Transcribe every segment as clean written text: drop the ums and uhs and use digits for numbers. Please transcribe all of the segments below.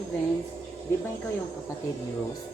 Hi Vince, di ba ikaw yung kapatid ni Rose?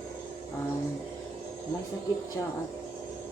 May sakit siya at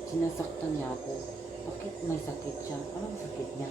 sinasaktan niya ako. Bakit may sakit siya? Anong sakit niya?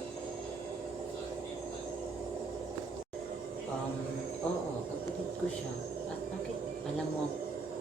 Um, oo, kapatid ko siya. At bakit alam mo ang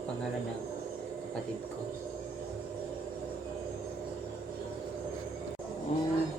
pangalan ng kapatid ko? Um,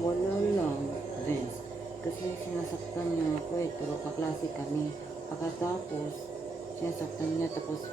Wala lang, Vince. Kasi sinasaktan niya ako pero kaklase kami. Pagkatapos, sinasaktan niya tapos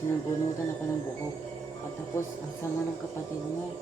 sinabunutan ako ng buhok. At tapos, ang sama ng kapatid mo.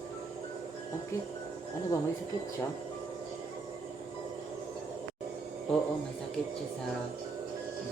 Bakit? Ano ba, may sakit siya? Oo, may sakit siya sa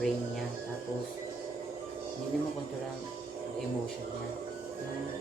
brain niya. Tapos, hindi mo kontrol ang emotion niya.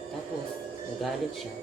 Tapos, nagalit siya.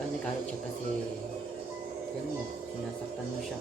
Nagalit siya kasi, yun mo, sinasaktan mo siya.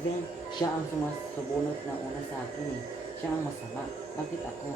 Then, siya ang sumasubunot na una sa akin eh. Siya ang masama. Bakit ako?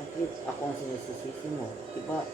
Bakit ako ang sinisisi mo? Diba,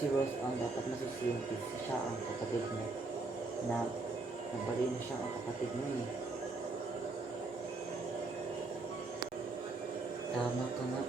si Rose ang dapat masisiyan kasi siya ang kapatid mo na nabali na siya ang kapatid mo eh. Tama ka nga.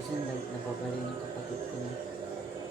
Minsan nababali ng kapatid ko na.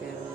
Pero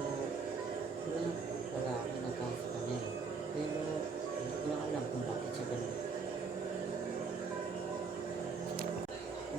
wala akong nagawa sa kanya eh. Pero hindi ko lang alam kung bakit siya ganun.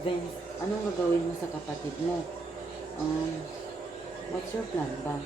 Vince, anong gagawin mo sa kapatid mo? What's your plan ba?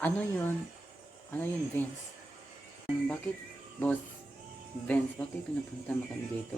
Ano yun? Ano yun, Vince? Bakit, boss? Vince, bakit pinapunta mo kami dito?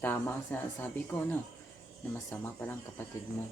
Tama sa sabi ko, no? Na masama palang kapatid mo.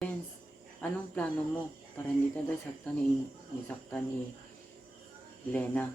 Vince, anong plano mo para hindi ka saktan ni Lena?